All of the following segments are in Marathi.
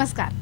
नमस्कार।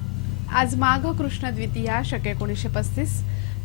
आज माघ कृष्ण द्वितीया शक 1935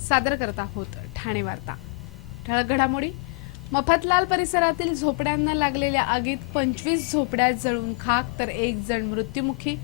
सादर करत आहोत ठाणे वार्ता। ठळक घडामोडी। मफतलाल परिसरातील झोपड्यांना लागलेल्या आगीत 25 झोपड्या जळून खाक तर 1 जण मृत्युमुखी।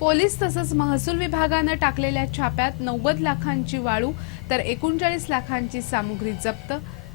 पोलीस तसंच महसूल विभागाने टाकलेल्या छाप्यात 90 लाखांची वाळू तर 39 लाखांची सामुग्री जप्त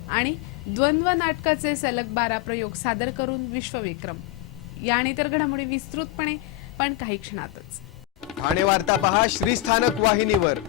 आणि द्वंद्व नाटकाचे सलग 12 प्रयोग सादर करून विश्वविक्रम। या आणि इतर घडामोडी विस्तृतपणे पण काही क्षणातच। ठाणे वार्ता पहा श्रीस्थानक वाहिनीवर।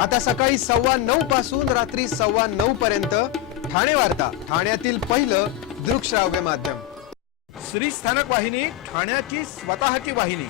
आता सकाळी 9:15 पासून रात्री 9:15 पर्यंत ठाणे वार्ता, ठाण्यातील पहिलं दृकश्राव्य माध्यम। श्रीस्थानक वाहिनी ठाण्याची स्वतःची वाहिनी।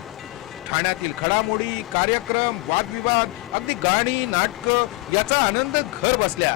ठाण्यातील घडामोडी, कार्यक्रम, वादविवाद, अगदी गाणी, नाटक याचा आनंद घर बसल्या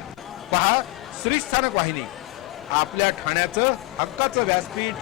पहा श्रीस्थानक वाहिनी। आपल्या ठाण्याचं हक्काचं व्यासपीठ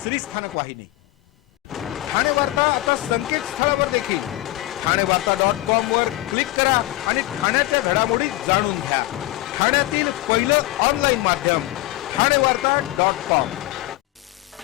श्रीस्थानक वाहिनी। ठाणे वार्ता आता संकेतस्थळावर देखील ठाणेवार्ता.com वर क्लिक करा आणि ठाण्याच्या घडामोडी जाणून घ्या। ठाण्यातील पहिलं ऑनलाईन माध्यम ठाणेवार्ता.com।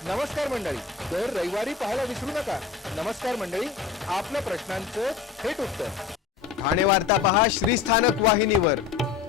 नमस्कार मंडळी, दर रविवारी पाहायला विसरू नका। नमस्कार मंडळी, आपल्या प्रश्नांचं थेट उत्तर। ठाणे वार्ता पहा श्रीस्थानक वाहिनीवर।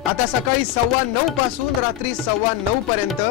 आता सकाळी 9:15 पासून रात्री 9:15 पर्यंत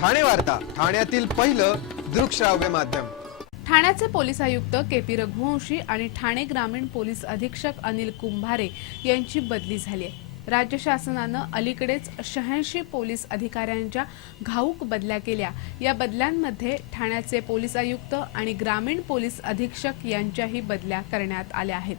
ठाणे वार्ता, ठाण्यातील पहिलं दृकश्राव्य माध्यम। ठाण्याचे पोलीस आयुक्त के.पी. रघुवंशी आणि ठाणे ग्रामीण पोलीस अधीक्षक अनिल कुंभारे यांची बदली झाली आहे। राज्य शासनानं अलीकडेच 86 पोलीस अधिकाऱ्यांच्या घाऊक बदल्या केल्या। या बदल्यांमध्ये ठाण्याचे पोलीस आयुक्त आणि ग्रामीण पोलीस अधीक्षक यांच्याही बदल्या करण्यात आल्या आहेत।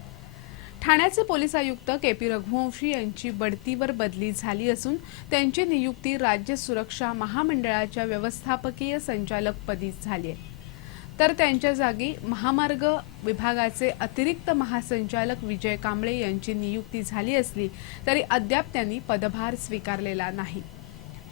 ठाण्याचे पोलीस आयुक्त के.पी. रघुवंशी यांची बढतीवर बदली झाली असून त्यांची नियुक्ती राज्य सुरक्षा महामंडळाच्या व्यवस्थापकीय संचालकपदी झाली आहे। तर त्यांच्या जागी महामार्ग विभागाचे अतिरिक्त महासंचालक विजय कांबळे यांची नियुक्ती झाली असली तरी अद्याप त्यांनी पदभार स्वीकारलेला नाही।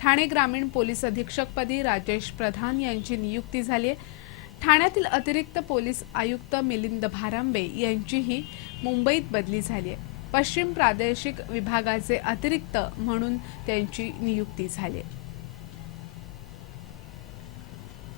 ठाणे ग्रामीण पोलीस अधीक्षकपदी राजेश प्रधान यांची नियुक्ती झाली आहे। ठाण्यातील अतिरिक्त पोलीस आयुक्त मिलिंद भारांबे यांचीही मुंबईत बदली झाली आहे। पश्चिम प्रादेशिक विभागाचे अतिरिक्त म्हणून त्यांची नियुक्ती झाली आहे।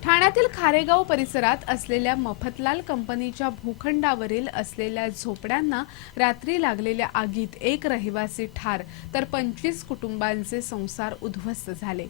ठाण्यातील खारेगाव परिसरात असलेल्या मफतलाल कंपनीच्या भूखंडावरील असलेल्या झोपड्यांना रात्री लागलेल्या आगीत 1 रहिवासी ठार तर 25 कुटुंबांचे संसार उद्ध्वस्त झाले।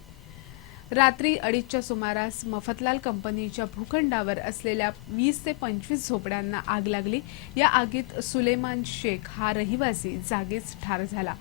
रात्री 2:30च्या सुमारास मफतलाल कंपनीच्या भूखंडावर असलेल्या 20 ते 25 झोपड्यांना आग लागली। या आगीत सुलेमान शेख हा रहिवासी जागीच ठार झाला।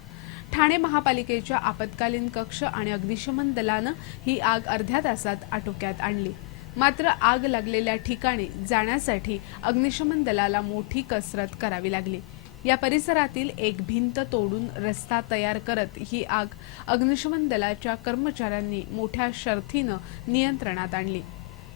ठाणे महापालिकेच्या आपत्कालीन कक्ष आणि अग्निशमन दलानं ही आग अर्ध्या तासात आटोक्यात आणली। मात्र आग लागलेल्या ठिकाणी जाण्यासाठी अग्निशमन दलाला मोठी कसरत करावी लागली। या परिसरातील एक भिंत तोडून रस्ता तयार करत ही आग अग्निशमन दलाच्या कर्मचाऱ्यांनी मोठ्या शर्थीनं नियंत्रणात आणली।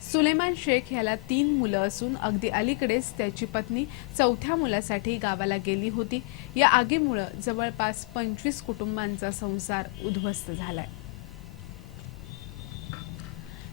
सुलेमान शेख याला 3 मुलं असून अगदी अलीकडेच त्याची पत्नी 4थ्या मुलासाठी गावाला गेली होती। या आगीमुळे जवळपास 25 कुटुंबांचा संसार उद्ध्वस्त झालाय।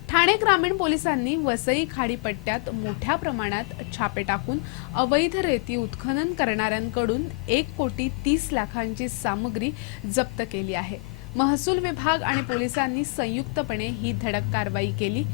ठाणे ग्रामीण पोलिसांनी वसई खाडीपट्ट्यात मोठ्या प्रमाणात छापे टाकून अवैध रेती उत्खनन करणाऱ्यांकडून 1,30 लाखांची सामग्री जप्त केली आहे। महसूल विभाग आणि पोलिसांनी संयुक्तपणे ही धडक कारवाई केली।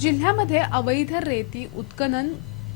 जिल्ह्यामध्ये अवैध रेती उत्खनन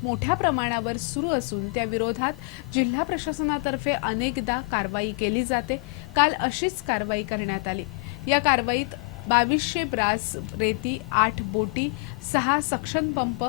मोठ्या प्रमाणावर सुरू असून त्या विरोधात जिल्हा प्रशासनातर्फे अनेकदा कारवाई केली जाते। काल अशीच कारवाई करण्यात आली। या कारवाईत 2200 ब्रास रेती, 8 बोटी, 6 सक्शन पंप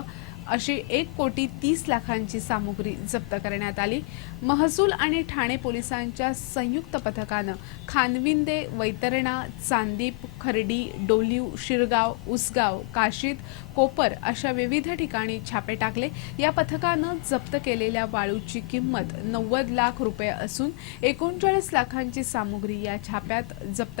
अशी 1,30 लाखांची सामुग्री जप्त करण्यात आली। महसूल आणि ठाणे पोलिसांच्या संयुक्त पथकानं खानविंदे, वैतरणा, चांदीप, खर्डी, डोलीव, शिरगाव, उसगाव, काशीद, कोपर अशा विविध ठिकाणी छापे टाकले। या पथकानं जप्त केलेल्या वाळूची किंमत 90 लाख रुपये असून 39 लाखांची सामुग्री या छाप्यात जप्त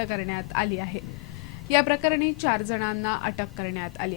करण्यात आली आहे। या प्रकरणी 4 जणांना अटक करण्यात आली।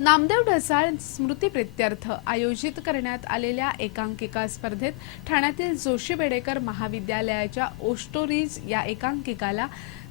नामदेव ढसाळ स्मृतिप्रित्यर्थ आयोजित करण्यात आलेल्या एकांकिका स्पर्धेत ठाण्यातील जोशी बेडेकर महाविद्यालयाच्या ओस्टोरीज या एकांकिकाला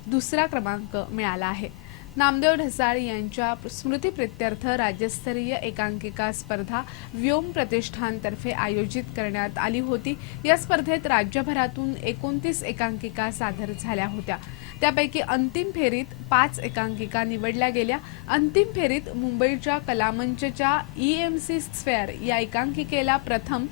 2रा क्रमांक मिळाला आहे। नामदेव ढसाळ यांच्या स्मृतिप्रित्यर्थ राज्यस्तरीय एकांकिका स्पर्धा व्योम प्रतिष्ठानतर्फे आयोजित करण्यात आली होती। या स्पर्धेत राज्यभरातून 29 एकांकिका सादर झाल्या होत्या। त्यापैकी अंतिम फेरीत 5 एकांकिका निवडल्या गेल्या। अंतिम फेरीत मुंबईच्या कलामंचच्या EMC स्क्वेअर या एकांकिकेला प्रथम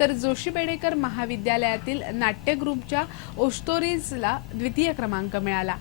तर जोशी बेडेकर महाविद्यालयातील नाट्य ग्रुपच्या ओस्टोरीजला द्वितीय क्रमांक मिळाला।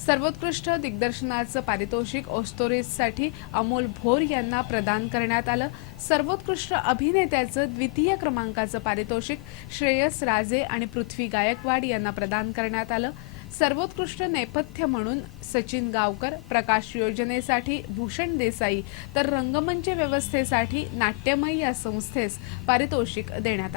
सर्वोत्कृष्ट दिग्दर्शनाचं पारितोषिक ओस्टोरीजसाठी अमोल भोर यांना प्रदान करण्यात आलं। सर्वोत्कृष्ट अभिनेत्याचं द्वितीय क्रमांकाचं पारितोषिक श्रेयस राजे आणि पृथ्वी गायकवाड यांना प्रदान करण्यात आलं। सर्वोत्कृष्ट नेपथ्य म्हणून सचिन गावकर, प्रकाश योजनेसाठी भूषण देसाई तर रंगमंच व्यवस्थेसाठी नाट्यमय या संस्थेस पारितोषिक देण्यात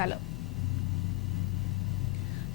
आलं।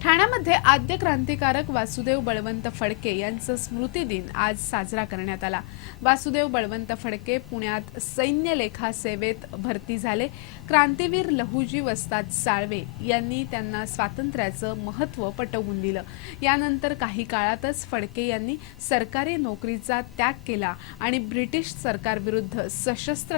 ठाण्यामध्ये आद्य क्रांतिकारक वासुदेव बळवंत फडके यांचा स्मृती दिन आज साजरा करण्यात आला। वासुदेव बळवंत फडके पुण्यात सैन्य लेखा सेवेत भरती झाले। क्रांतीवीर लहुजी वस्ताद साळवे यांनी त्यांना स्वातंत्र्याचं महत्त्व पटवून दिलं। यानंतर काही काळातच फडके यांनी सरकारी नोकरीचा त्याग केला आणि ब्रिटिश सरकारविरुद्ध सशस्त्र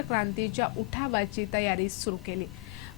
क्रांतीच्या उठावाची तयारी सुरू केली।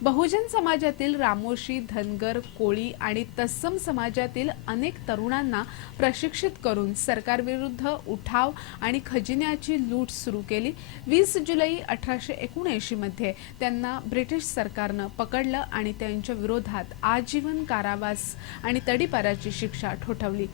बहुजन समाजातील रामोशी, धनगर, कोळी आणि तत्सम समाजातील अनेक तरुणांना प्रशिक्षित करून सरकारविरुद्ध उठाव आणि खजिन्याची लूट सुरू केली। 20 जुलै 1879 मध्ये त्यांना ब्रिटिश सरकारनं पकडलं आणि त्यांच्या विरोधात आजीवन कारावास आणि तडीपाराची शिक्षा ठोठावली।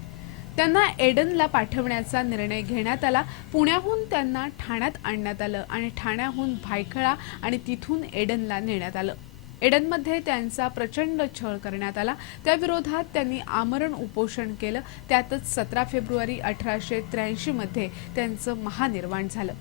त्यांना एडनला पाठवण्याचा निर्णय घेण्यात आला। पुण्याहून त्यांना ठाण्यात आणण्यात आलं आणि ठाण्याहून भायखळा आणि तिथून एडनला नेण्यात आलं। एडनमध्ये त्यांचा प्रचंड छळ करण्यात आला। त्या विरोधात त्यांनी आमरण उपोषण केलं। त्यातच 17 फेब्रुवारी 1883 मध्ये त्यांचं महानिर्वाण झालं।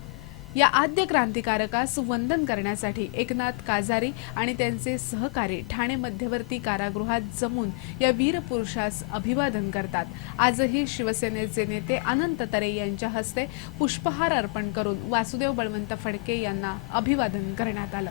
या आद्य क्रांतिकारकास वंदन करण्यासाठी एकनाथ काजारी आणि त्यांचे सहकारी ठाणे मध्यवर्ती कारागृहात जमून या वीर पुरुषास अभिवादन करतात। आजही शिवसेनेचे नेते अनंत तरे यांच्या हस्ते पुष्पहार अर्पण करून वासुदेव बळवंत फडके यांना अभिवादन करण्यात आलं।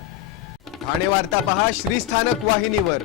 ठाणे वार्ता पहा श्रीस्थानक वाहिनीवर।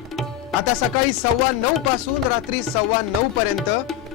आता सकाळी 9:15 पासून रात्री 9:15 पर्यंत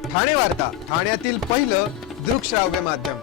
ठाणे वार्ता, ठाण्यातील पहिलं दृकश्राव्य माध्यम।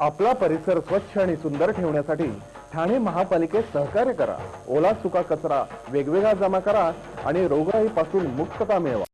आपला परिसर स्वच्छ आणि सुंदर ठेवण्यासाठी ठाणे महापालिकेत सहकार्य करा। ओला सुका कचरा वेगवेगळा जमा करा आणि रोगराईपासून मुक्तता मिळवा।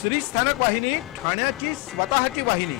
श्रीस्थानक वाहिनी ठाण्याची स्वतःची वाहिनी।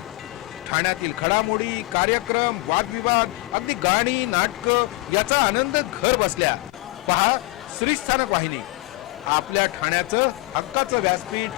ठाण्यातील घडामोडी, कार्यक्रम, वादविवाद, अगदी गाणी, नाटकं याचा आनंद घर बसल्या पहा श्रीस्थानक वाहिनी। आपल्या ठाण्याचं हक्काचं व्यासपीठ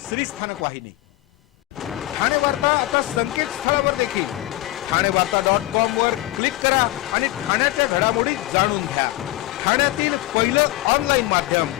श्रीस्थानक वाहिनी। ठाणे वार्ता आता संकेतस्थळावर देखील ठाणेवार्ता.com वर क्लिक करा आणि ठाण्याच्या घडामोडी जाणून घ्या। ठाण्यातील पहिलं ऑनलाईन माध्यम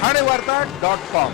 ठाणेवार्ता.com।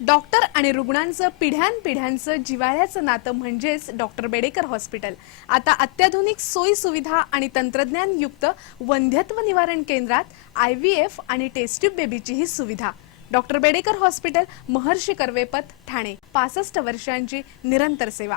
डॉक्टर आणि रुग्णांचं पिढ्यानपिढ्यांचं जिव्हाळ्याचं नातं म्हणजेच डॉक्टर बेडेकर हॉस्पिटल। आता अत्याधुनिक सोयी सुविधा आणि तंत्रज्ञानयुक्त वंध्यत्व निवारण केंद्रात IVF आणि टेस्ट ट्यूब बेबीचीही सुविधा। डॉक्टर बेडेकर हॉस्पिटल, महर्षी कर्वेपथ, ठाणे। 65 वर्षांची निरंतर सेवा।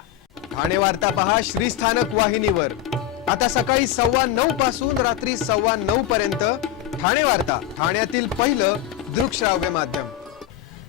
ठाणे वार्ता पहा श्रीस्थानक वाहिनीवर। आता सकाळी 9:15 पासून रात्री 9:15 पर्यंत ठाणे वार्ता, ठाण्यातील पहिलं दृकश्राव्य माध्यम।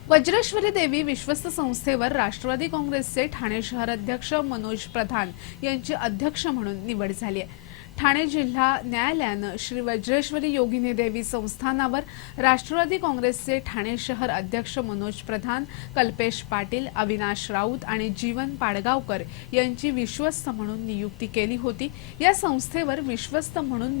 वज्रेश्वरी देवी विश्वस्त संस्थेवर राष्ट्रवादी काँग्रेसचे ठाणे शहर अध्यक्ष मनोज प्रधान यांची अध्यक्ष म्हणून निवड झाली आहे। ठाणे जिल्हा न्यायालयानं श्री वज्रेश्वरी योगिनी देवी संस्थानावर राष्ट्रवादी काँग्रेसचे ठाणे शहर अध्यक्ष मनोज प्रधान, कल्पेश पाटील, अविनाश राऊत आणि जीवन पाडगावकर यांची विश्वस्त म्हणून नियुक्ती केली होती। या संस्थेवर विश्वस्त म्हणून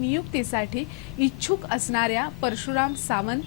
नियुक्तीसाठी इच्छुक असणाऱ्या परशुराम सावंत,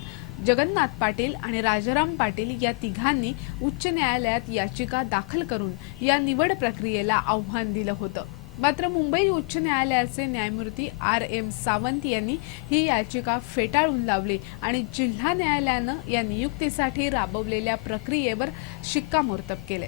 जगन्नाथ पाटील आणि राजाराम पाटील या तिघांनी उच्च न्यायालयात याचिका दाखल करून या निवड प्रक्रियेला आव्हान दिलं होतं। मात्र मुंबई उच्च न्यायालयाचे न्यायमूर्ती RM सावंत यांनी ही याचिका फेटाळून लावली आणि जिल्हा न्यायालयानं या नियुक्तीसाठी राबवलेल्या प्रक्रियेवर शिक्कामोर्तब केले।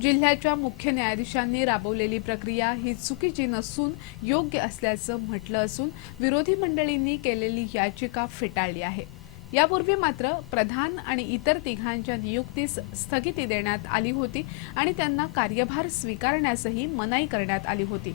जिल्ह्याच्या मुख्य न्यायाधीशांनी राबवलेली प्रक्रिया ही चुकीची नसून योग्य असल्याचं म्हटलं असून विरोधी मंडळींनी केलेली याचिका फेटाळली आहे। यापूर्वी मात्र प्रधान आणि इतर तिघांच्या नियुक्तीस स्थगिती देण्यात आली होती आणि त्यांना कार्यभार स्वीकारण्यासही मनाई करण्यात आली होती।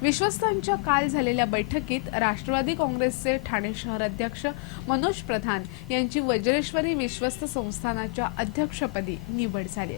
विश्वस्तांच्या काल झालेल्या बैठकीत राष्ट्रवादी काँग्रेसचे ठाणे शहर अध्यक्ष मनोज प्रधान यांची वज्रेश्वरी विश्वस्त संस्थानाच्या अध्यक्षपदी निवड झाली।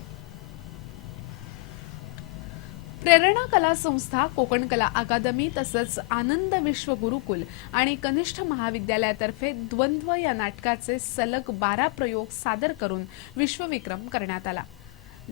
प्रेरणा कला संस्था, कोकण कला अकादमी तसंच आनंद विश्व गुरुकुल आणि कनिष्ठ महाविद्यालयातर्फे द्वंद्व या नाटकाचे सलग 12 प्रयोग सादर करून विश्वविक्रम करण्यात आला.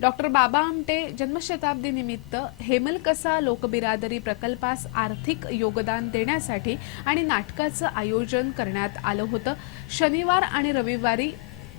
डॉक्टर बाबा आमटे जन्मशताब्दी निमित्त हेमलकसा लोकबिरादरी प्रकल्पास आर्थिक योगदान देण्यासाठी आणि नाटकाचं आयोजन करण्यात आलं होतं. शनिवार आणि रविवारी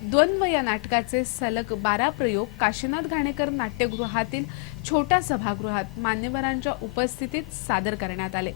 द्वंद्व या नाटकाचे सलग 12 प्रयोग काशीनाथ घाणेकर नाट्यगृहातील छोट्या सभागृहात मान्यवरांच्या उपस्थितीत सादर करण्यात आले.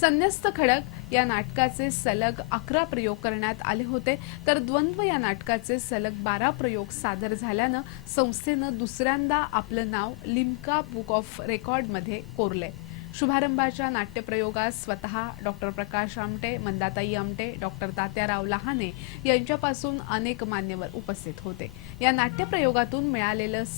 संन्यस्त खडक या नाटकाचे सलग 11 प्रयोग करण्यात आले होते, तर द्वंद्व या नाटकाचे सलग 12 प्रयोग सादर झाल्यानं संस्थेनं दुसऱ्यांदा आपलं नाव लिम्का बुक ऑफ रेकॉर्डमध्ये कोरले. शुभारंभाच्या नाट्यप्रयोगास स्वतः डॉक्टर प्रकाश आमटे, मंदाताई आमटे, डॉक्टर तात्याराव लहाने यांच्यापासून अनेक मान्यवर उपस्थित होते. या नाट्यप्रयोगातून मिळालेलं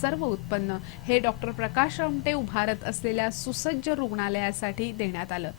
सर्व उत्पन्न हे डॉक्टर प्रकाश आमटे उभारत असलेल्या सुसज्ज रुग्णालयासाठी देण्यात आलं.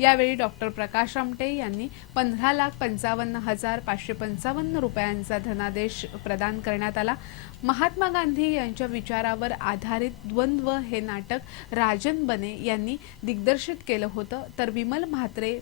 यावेळी डॉक्टर प्रकाश आमटे यांनी 15,55,555 रुपयांचा धनादेश प्रदान करण्यात आला. महात्मा गांधी यांच्या विचारावर आधारित द्वंद्व हे नाटक राजन बने यांनी दिग्दर्शित केलं होतं, तर विमल म्हात्रे,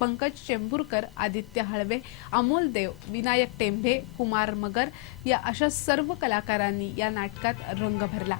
पंकज चेंबूरकर, आदित्य हळवे, अमोल देव, विनायक टेंभे, कुमार मगर या अशा सर्व कलाकारांनी या नाटकात रंग भरला.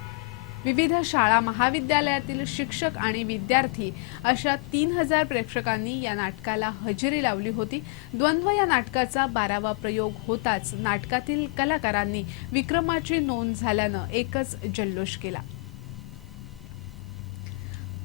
विविध शाळा महाविद्यालयातील शिक्षक आणि विद्यार्थी अशा 3000 प्रेक्षकांनी या नाटकाला हजेरी लावली होती. द्वंद्व या नाटकाचा 12वा प्रयोग होताच नाटकातील कलाकारांनी विक्रमाची नोंद झाल्यानं एकच जल्लोष केला.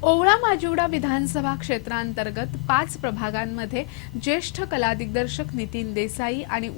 ओवळा माजिवडा विधानसभा क्षेत्रांतर्गत 5 प्रभागांमध्ये ज्येष्ठ कला दिग्दर्शक नितीन देसाई आणि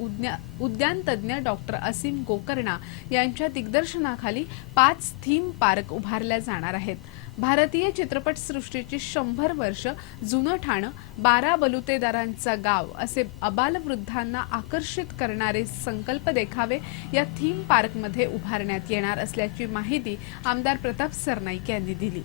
उद्यान तज्ज्ञ डॉक्टर असीम गोकर्णा यांच्या दिग्दर्शनाखाली 5 थीम पार्क उभारल्या जाणार आहेत. भारतीय चित्रपटसृष्टीची 100 वर्ष जुनं ठाणं, 12 बलुतेदारांचा गाव असे अबालवृद्धांना आकर्षित करणारे संकल्प देखावे या थीम पार्कमध्ये उभारण्यात येणार असल्याची माहिती आमदार प्रताप सरनाईक यांनी दिली.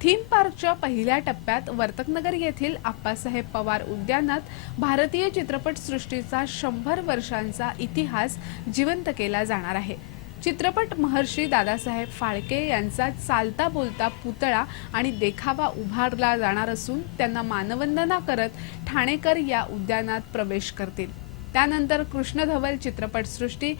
थीम पार्कच्या पहिल्या टप्प्यात वर्तकनगर येथील आप्पासाहेब पवार उद्यानात भारतीय चित्रपटसृष्टीचा 100 वर्षांचा इतिहास जिवंत केला जाणार आहे. चित्रपट महर्षी दादासाहेब फाळके यांचा चालता बोलता पुतळा आणि देखावा उभारला जाणार असून त्यांना मानवंदना करत ठाणेकर या उद्यानात प्रवेश करतील. त्यानंतर कृष्णधवल चित्रपटसृष्टी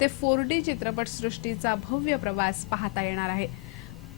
ते 4D चित्रपटसृष्टीचा भव्य प्रवास पाहता येणार आहे.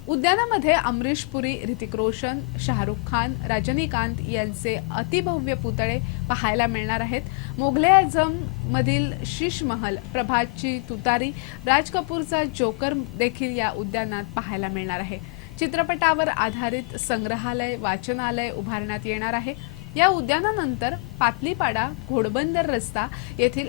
उद्यानामध्ये अमरीश पुरी, ऋतिक रोशन, शाहरुख खान, रजनीकांत यांचे अतिभव्य पुतळे पाहायला मिळणार आहेत. मोगले आझम मधील शीश महल, प्रभातची तुतारी, राज कपूरचा जोकर देखील या उद्यानात पाहायला मिळणार आहे. चित्रपटावर आधारित संग्रहालय, वाचनालय उभारण्यात येणार आहे. या उद्यानानंतर पातलीपाडा, घोडबंदर रस्ता येथील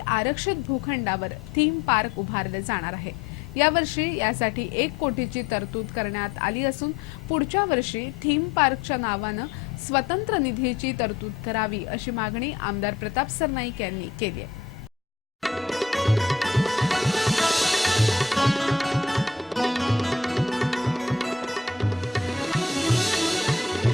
आरक्षित भूखंडावर थीम पार्क उभारले जाणार आहे. यावर्षी यासाठी 1 कोटीची तरतूद करण्यात आली असून पुढच्या वर्षी थीम पार्कच्या नावानं स्वतंत्र निधीची तरतूद करावी अशी मागणी आमदार प्रताप सरनाईक यांनी केली आहे.